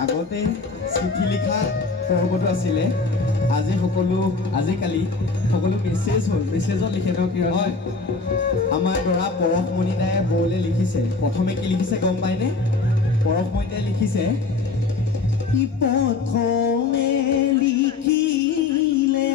আগতে চিঠি লিখা পৰৱটো আছিলে আজিকালি সকলো মেছেজ হ'ল মেছেজত লিখে ন কি হয় আমাৰ দৰা পৰশমণি দায়ে বৌলে লিখিছে প্ৰথমে কি লিখিছে গম পায়নে পৰশমণি দায়ে লিখিছে ই প্ৰথমে লিখিলে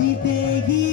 ই দেহি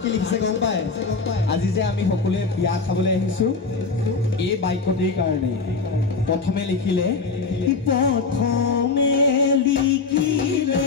কি লিখিছে গম পায় আজি যে আমি সকলোৱে বিয়া খাবলৈ আহিছো এই বাক্যটিৰ কাৰণে প্ৰথমে লিখিলে প্ৰথমে লিখিলে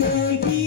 দেখি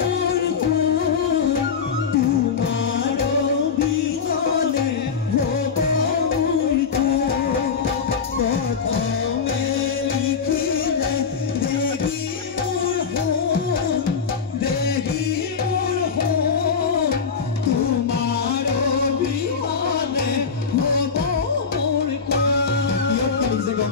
মোৰ তোমাৰ বিহনে হ'ব মোৰ প্ৰথমে লিখিলে দেখি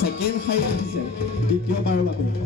সেকেন্ড হাই লিখিছে দ্বিতীয়বাৰৰ বাবে